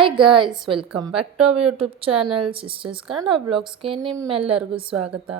Hi guys, welcome back to our YouTube channel sisters Kannada ಬ್ಲಾಗ್ಸ್ಗೆ ನಿಮ್ಮೆಲ್ಲರಿಗೂ ಸ್ವಾಗತ.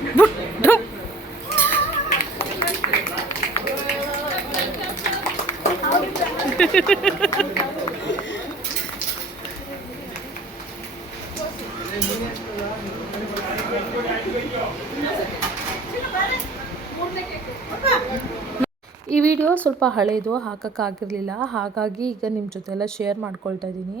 ಈ ವಿಡಿಯೋ ಸ್ವಲ್ಪ ಹಳೆಯದು, ಹಾಕೋಕ್ಕಾಗಿರಲಿಲ್ಲ. ಹಾಗಾಗಿ ಈಗ ನಿಮ್ಮ ಜೊತೆ ಎಲ್ಲ ಶೇರ್ ಮಾಡ್ಕೊಳ್ತಾ ಇದ್ದೀನಿ.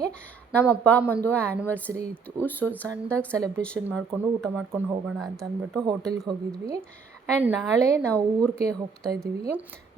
ನಮ್ಮ ಅಪ್ಪ ಅಮ್ಮಂದು ಆ್ಯನಿವರ್ಸರಿ ಇತ್ತು. ಸೊ ಸಣ್ಣದಾಗಿ ಸೆಲೆಬ್ರೇಷನ್ ಮಾಡಿಕೊಂಡು ಊಟ ಮಾಡ್ಕೊಂಡು ಹೋಗೋಣ ಅಂತ ಅಂದ್ಬಿಟ್ಟು ಹೋಟೆಲ್ಗೆ ಹೋಗಿದ್ವಿ. ಆ್ಯಂಡ್ ನಾಳೆ ನಾವು ಊರಿಗೆ ಹೋಗ್ತಾ ಇದ್ದೀವಿ.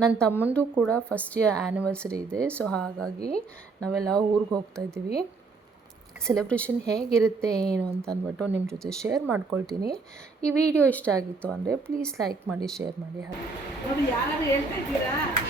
ನನ್ನ ತಮ್ಮಂದು ಕೂಡ ಫಸ್ಟ್ ಇಯರ್ ಆ್ಯನಿವರ್ಸರಿ ಇದೆ. ಸೊ ಹಾಗಾಗಿ ನಾವೆಲ್ಲ ಊರಿಗೆ ಹೋಗ್ತಾ ಇದ್ದೀವಿ. ಸೆಲೆಬ್ರೇಷನ್ ಹೇಗಿರುತ್ತೆ ಏನು ಅಂತ ಅಂದ್ಬಿಟ್ಟು ನಿಮ್ಮ ಜೊತೆ ಶೇರ್ ಮಾಡ್ಕೊಳ್ತೀನಿ. ಈ ವಿಡಿಯೋ ಇಷ್ಟ ಆಗಿತ್ತು ಅಂದರೆ ಪ್ಲೀಸ್ ಲೈಕ್ ಮಾಡಿ, ಶೇರ್ ಮಾಡಿ.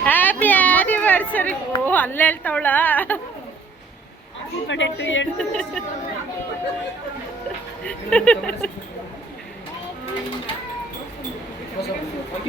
Happy anniversary. ಓ, ಅಲ್ಲೇ ಹೇಳ್ತಾವಳ.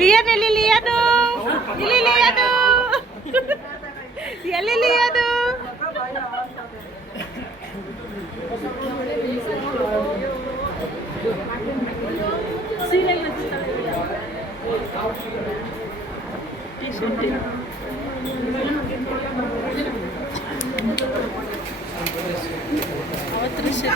ಲಿಯನ್ ಎಲ್ಲಿ? ಲಿಯನು ಇಲ್ಲಿ, ಲಿಯನು ಎಲ್ಲಿ? ಲಿಯನು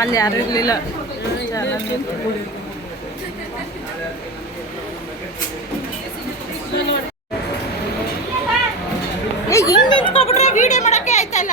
ಅಲ್ಲಿ ಯಾರು ಇರಲಿಲ್ಲ. ಹಿಂಗ್ ನಿಂತ್ಕೊಬಿಟ್ರೆ ವಿಡಿಯೋ ಮಾಡಕ್ಕೆ ಆಯ್ತಲ್ಲ.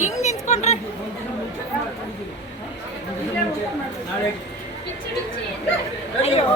ಹಿಂಗ್ ನಿಂತ್ಕೊಂಡ್ರೆ ಅಯ್ಯೋ,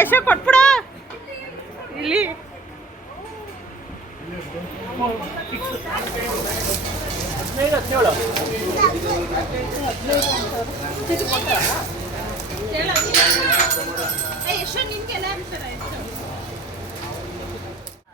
ಎಷ್ಟೋ ಕೊಟ್ಬಿಡ ಇಲ್ಲಿ.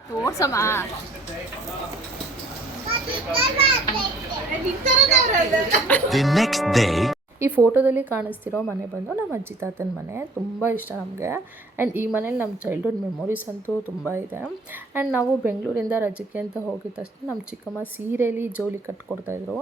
ತೋರ್ಸಮ್ಮ. The next day. ಈ ಫೋಟೋದಲ್ಲಿ ಕಾಣಿಸ್ತಿರೋ ಮನೆ ಬಂದು ನಮ್ಮ ಅಜ್ಜಿ ತಾತನ ಮನೆ. ತುಂಬ ಇಷ್ಟ ನಮಗೆ. ಆ್ಯಂಡ್ ಈ ಮನೇಲಿ ನಮ್ಮ ಚೈಲ್ಡ್ಹುಡ್ ಮೆಮೊರೀಸ್ ಅಂತೂ ತುಂಬ ಇದೆ. ಆ್ಯಂಡ್ ನಾವು ಬೆಂಗಳೂರಿಂದ ರಜಕ್ಕೆ ಅಂತ ಹೋಗಿದ ತಕ್ಷಣ ನಮ್ಮ ಚಿಕ್ಕಮ್ಮ ಸೀರೆಯಲ್ಲಿ ಜೋಲಿ ಕಟ್ಕೊಡ್ತಾಯಿದ್ರು.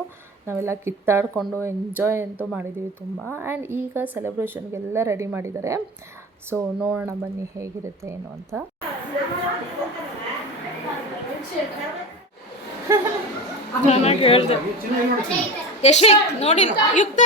ನಾವೆಲ್ಲ ಕಿತ್ತಾಡಿಕೊಂಡು ಎಂಜಾಯ್ ಅಂತೂ ಮಾಡಿದ್ದೀವಿ ತುಂಬ. ಆ್ಯಂಡ್ ಈಗ ಸೆಲೆಬ್ರೇಷನ್ಗೆಲ್ಲ ರೆಡಿ ಮಾಡಿದ್ದಾರೆ. ಸೊ ನೋಡೋಣ ಬನ್ನಿ ಹೇಗಿರುತ್ತೆ ಏನು ಅಂತ. ಚೆನ್ನಾಗಿ ಹೇಳ್ದೆ. ಯಶ್ವಿಕ್ ನೋಡಿ, Yukta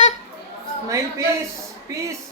smile, peace peace.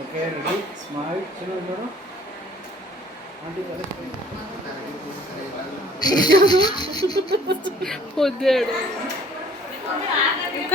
Okay, ready, smile. ಚೆನ್ನಾಗಿ ನೋಡು ಆಂಟಿ. ಒದ್ದೇಳು ಯುಕ್ತ.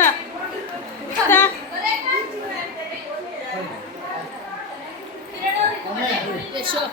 ಯಶೋ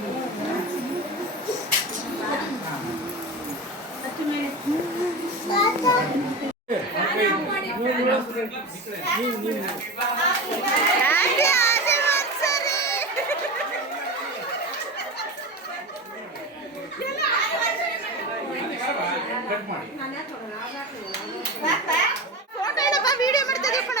ಫೋಟೋ ಇಡಪ್ಪ, ವಿಡಿಯೋ ಮಾಡ್ತಿದ್ದೀವಿ ಕಣ.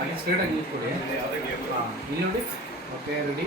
ನೋಡಿ, ಸ್ಟ್ರೇಟ್ ಆಗಿ ಕೊಡಿ. ಇಲ್ಲಿ ನೋಡಿ. Okay, ready.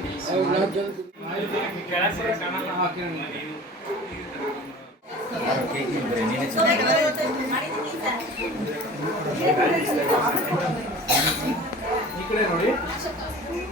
ಈ ಕಡೆ ನೋಡಿ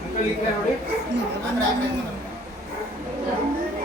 ಅಂಕಲ್, ಈ ಕಡೆ ನೋಡಿ.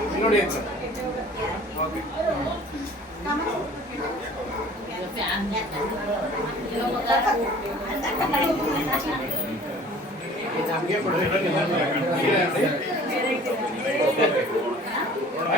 ಇಲ್ಲಿ ನೋಡಿ ಅಂತ. ಓಕೆ.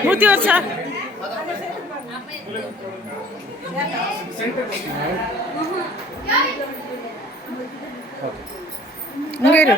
ಮೂತಿ ವರ್ಷ ಹಂಗಿರು.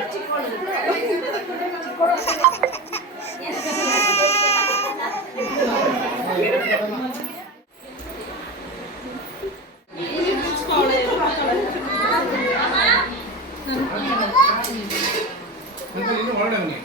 ಅಂಕಲ್ ಇನ್ನು ಹೊರಗಡೆ ಬನ್ನಿ.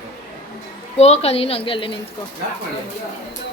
ಹೋಗ ನೀನು ಹಂಗೆ ಅಲ್ಲೇ ನಿಂತ್ಕೊ. ಲಾಕ್ ಮಾಡಿ.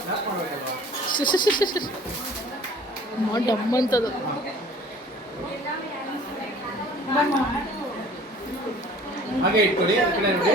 ಲಾಕ್ ಮಾಡ್ಬೇಕಲ್ವಾ? ಡಮ್ ಅಂತದು. ಹಾಗೆ ಇಟ್ಕೊಡಿ. ಈ ಕಡೆ ನೋಡಿ.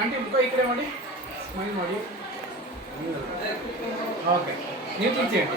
ಆಂಟಿ ಮುಖ ಈ ಕಡೆ ಮಾಡಿ, ಸ್ಮೈಲ್ ಮಾಡಿ. ಓಕೆ, ನೀವು ತಿನ್ಸಿ ಆಂಟಿ.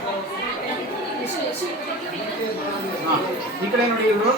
ಹಾಂ, ಈ ಕಡೆ ನೋಡಿ ಇವರು.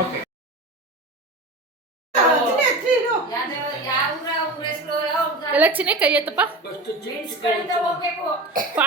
ಓಕೆ. ಎಲ್ಲ ಚಿನ್ನೆ ಕೈ ಎತ್ತಪ್ಪ.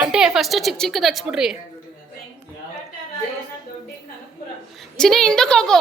ಆಂಟಿ ಫಸ್ಟ್ ಚಿಕ್ಕ ಚಿಕ್ಕದು ಹಚ್ಬಿಡ್ರಿ. ಚಿನ್ನೆ ಹಿಂದಕ್ಕೆ ಹೋಗು.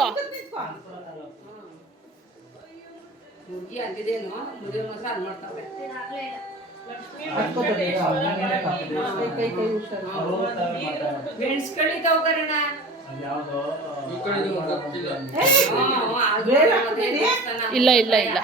ಇಲ್ಲ ಇಲ್ಲ ಇಲ್ಲ,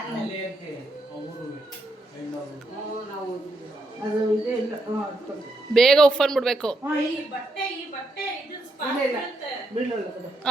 ಬೇಗ ಉಫನ್ ಬಿಡ್ಬೇಕು.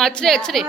ಹಚ್ರಿ ಹಚ್ರಿ.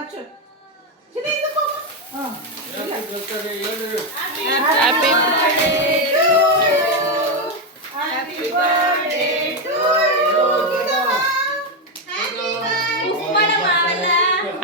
ಹ್ಯಾಪಿ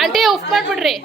ಆಂಟಿ ಉಫ್ ಮಾಡ್ಬಿಡ್ರಿ.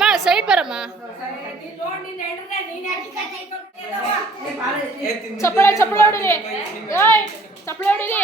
ಮಾ ಸೈಡ್ ಬರಮ್ಮ. ಚಪ್ಪಳ ಚಪ್ಪಳ ಹೊಡಿರಿ. ಏಯ್ ಚಪ್ಪಳ ಹೊಡಿರಿ.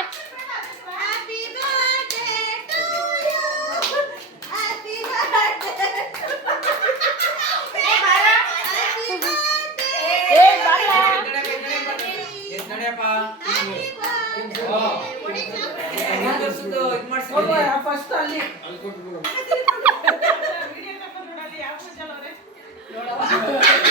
ಫಸ್ಟ್ ಅಲ್ಲಿ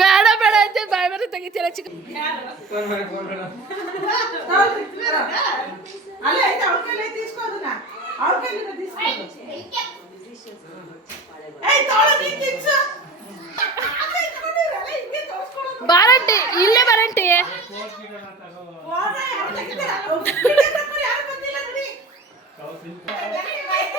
ಬೇಡ ಬೇಡ ಅಂತ ಬಾಯ್ ಬರ ತೆಗಿತೀರ ಚಿಕ್ಕ. ಅಲ್ಲೇ ಅವ್ರ ಕೈಲಿ తీసుకోదునా ಅವ್ರ ಕೈಲಿ తీసుకోదు. ಏಯ್ ತೋಳ ತಿನ್ಸು. ಬಾರಂಟಿ ಇಲ್ಲೇ ಬಾರಂಟಿ.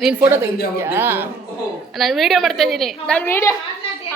ನೀನು ಫೋಟೋ ತೆಗಿದ್ಯಾ? ನಾನು ವಿಡಿಯೋ ಮಾಡ್ತಾ ಇದ್ದೀನಿ. ನಾನು ವಿಡಿಯೋ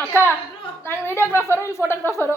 ಅಕ್ಕ, ನಾನು ವಿಡಿಯೋಗ್ರಾಫರು, ಇಲ್ಲಿ ಫೋಟೋಗ್ರಾಫರು.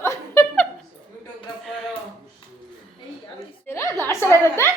ಲಾಸ್ಟ್ ಇರುತ್ತೆ.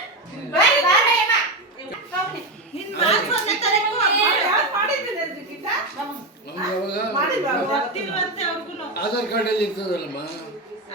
ಆಧಾರ್ ಕಾರ್ಡಲ್ಲಿ ಇರ್ತದಲ್ಲಮ್ಮ.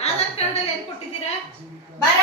ಆಧಾರ್ ಕಾರ್ಡ್ ಅಲ್ಲಿ ಏನು ಕೊಟ್ಟಿದ್ದೀರಾ? ಬರ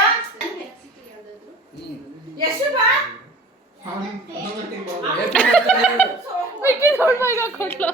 ಎಷ್ಟು ಬಾ ಕೊಟ್ಲು.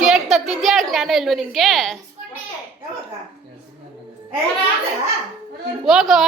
ಕೇಕ್ ತತ್ತಿದ್ಯಾ? ಜ್ಞಾನ ಇಲ್ವ ನಿಂಗೆ? ಹೋಗೋ.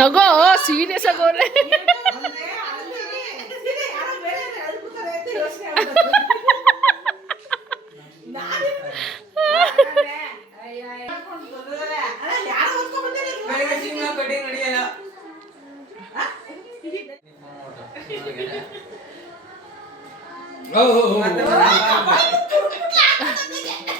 ನಗೋ ಸೀರಿಯಸ್ ಆಗೋರೆ.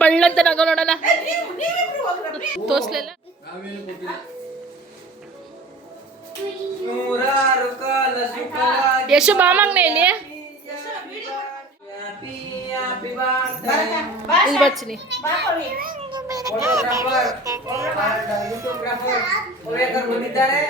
ಪಳ್ಳಂತ ನಗೋ ನೋಡೋಣ ತೋರ್ಸ್ಲಿಲ್ಲ. ನಾವೇನು ಕೊಟ್ಟಿಲ್ಲ. ನೂರಾರು ಕಾಲ ಸುಖವಾಗಿ ಯಶು ಬಾಮಂಗ್ನೆ ಇಲ್ಲಿ ಹ್ಯಾಪಿ ಹ್ಯಾಪಿ ಬರ್ತ್ಡೇ ಇಲ್ಲಿ ಬಚ್ಚಿನಿ. ಫೋಟೋಗ್ರಾಫರ್ ಯೂಟ್ಯೂಬ್ಗ್ರಾಫರ್ ಓವೇಕರ್ ಬಂದಿದ್ದಾರೆ.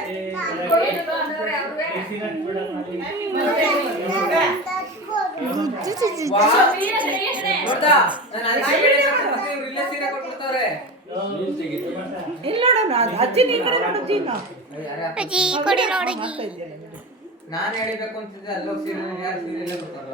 ನೋಡ್ದಾ? ನಾನು ಅದಕ್ಕೆ ಹೇಳಿದ್ರೆ ಇಲ್ಲೇ ಸೀರೆ ಕೊಟ್ಬಿಡ್ತಾರೆ. ಇಲ್ಲ ನೋಡೋಣ ಅಜ್ಜಿ ನೀ ಕಡೆ ನೋಡಜ್ಜಿ ನಾನು ಹೇಳಿಬೇಕು ಅಂತಿದ್ದೆ ಅಲ್ಲೋ ಸೀರೆ ಯಾರು ಸೀರೆ ಇಲ್ಲ ಕೊಡ್ತಾರ.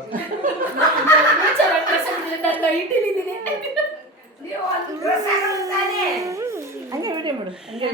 ಹಂಗೆ ವಿಡಿಯೋ ಮಾಡು ಹಂಗೆ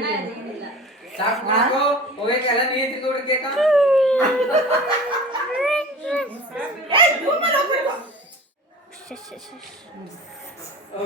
ಸಾಕು ಸಾಕು ಹೋಗಕ್ಕೆ ಎಲ್ಲ ನೀರು ತಿಂದು ಹುಡುಕೇಕ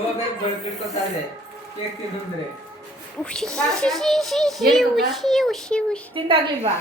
ಹೋಗ್ಬೇಕು ಬರ್ತಿರ್ತಾರೆ ಕೇಕ್ ತಿಂದ್ರೆ ತಿಂದಾಗ್ಲಿಲ್ವಾ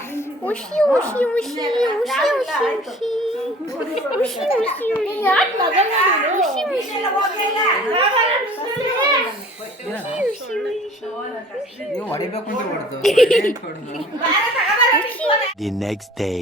ನೀವು ಹೊಡಿಬೇಕು ಅಂತ ಹೊಡೆದು The next day.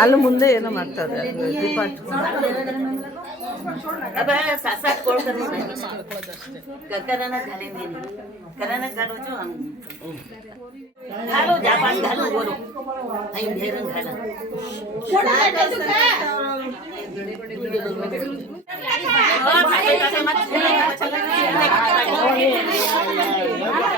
ಅಲ್ಲಿ ಮುಂದೆ ಏನೋ ಮಾಡ್ತಾರೆ ದೀಪ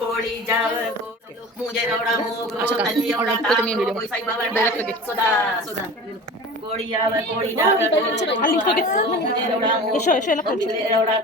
ಕೋಳಿ ಜಾವ मुझे रोड़ा मोगरो तली रोड़ा कोई साई बाबा डाले सोदा सोदा कोड़ी आवे कोड़ी डाले ಅಲ್ಲಿ रोड़ा मोगरो रोड़ा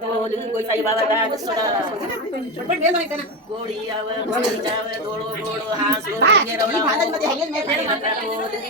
कोई साई बाबा डाले सोदा कोड़ी आवे कोड़ी जावे गोड़ो गोड़ो हासो रोड़ा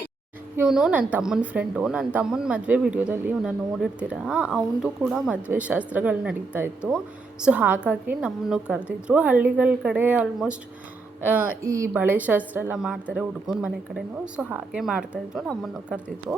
ಇವನು ನನ್ನ ತಮ್ಮನ ಫ್ರೆಂಡು. ನನ್ನ ತಮ್ಮನ ಮದುವೆ ವಿಡಿಯೋದಲ್ಲಿ ಇವನ್ನ ನೋಡಿರ್ತೀರ. ಅವನದು ಕೂಡ ಮದುವೆ ಶಾಸ್ತ್ರಗಳು ನಡೀತಾ ಇತ್ತು. ಸೊ ಹಾಗಾಗಿ ನಮ್ಮನ್ನು ಕರೆದಿದ್ರು. ಹಳ್ಳಿಗಳ ಕಡೆ ಆಲ್ಮೋಸ್ಟ್ ಈ ಬಳೆ ಶಾಸ್ತ್ರ ಎಲ್ಲ ಮಾಡ್ತಾರೆ ಹುಡುಗನ ಮನೆ ಕಡೆನೂ. ಸೊ ಹಾಗೆ ಮಾಡ್ತಾಯಿದ್ರು. ನಮ್ಮನ್ನು ಕರೆದಿದ್ರು,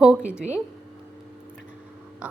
ಹೋಗಿದ್ವಿ.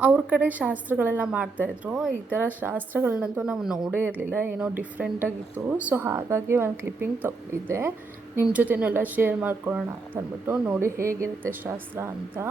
ಅವ್ರ ಕಡೆ ಶಾಸ್ತ್ರಗಳೆಲ್ಲ ಮಾಡ್ತಾಯಿದ್ರು. ಈ ಥರ ಶಾಸ್ತ್ರಗಳನ್ನಂತೂ ನಾವು ನೋಡೇ ಇರಲಿಲ್ಲ, ಏನೋ ಡಿಫ್ರೆಂಟಾಗಿತ್ತು. ಸೊ ಹಾಗಾಗಿ ಒಂದು ಕ್ಲಿಪ್ಪಿಂಗ್ ತಗೊಂಡಿದ್ದೆ, ನಿಮ್ಮ ಜೊತೆನೆಲ್ಲ ಶೇರ್ ಮಾಡ್ಕೊಳ್ಳೋಣ ಅಂತ ಅಂದ್ಬಿಟ್ಟು. ನೋಡಿ ಹೇಗಿರುತ್ತೆ ಶಾಸ್ತ್ರ ಅಂತ.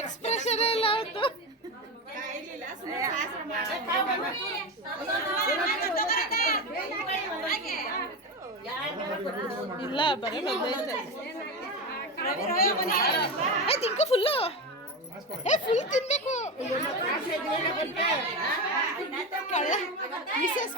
ಎಕ್ಸ್ಪ್ರೆಷನ್ ಎಲ್ಲ ಇಲ್ಲ ಬರೀ ತಿಂಕ ಫುಲ್ಲು ಫುಲ್ ತಿನ್ಬೇಕು. ಮಿಸಸ್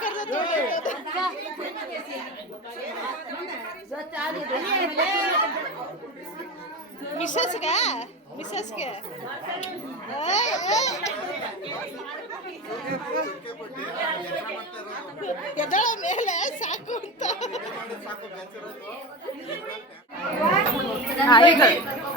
ಮಿಸಸ್ಗೆ ಮಿಸಸ್ಗೆ ಎದಳ ಮೇಲೆ ಸಾಕು ಅಂತ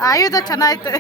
ಆಯುಧ ಚೆನ್ನಾಯ್ತು.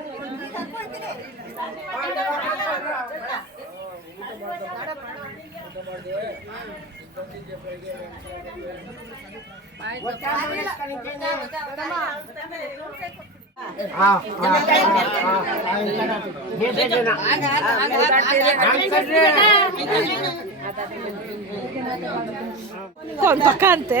ಪಕ್ಕ ಅಂತೆ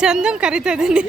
ಚಂದನ್ ಕರಿತಾ ಇದ್ದೀನಿ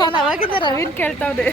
ನಾನು ಅವಾಗಿಂದ ರವೀನ್ ಕೇಳ್ತಾವ್ದೆ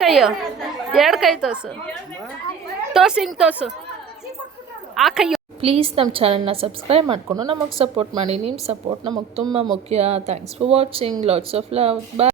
ಕೈಯೋ 2 ಕೈ ತೋರ್ಸು ಹಿಂಗೆ ತೋರ್ಸು ಆ ಕೈಯೋ. ಪ್ಲೀಸ್ ನಮ್ಮ ಚಾನಲ್ನ ಸಬ್ಸ್ಕ್ರೈಬ್ ಮಾಡಿಕೊಂಡು ನಮಗೆ ಸಪೋರ್ಟ್ ಮಾಡಿ. ನಿಮ್ಮ ಸಪೋರ್ಟ್ ನಮಗೆ ತುಂಬ ಮುಖ್ಯ. Thanks for watching. Lots of love. Bye.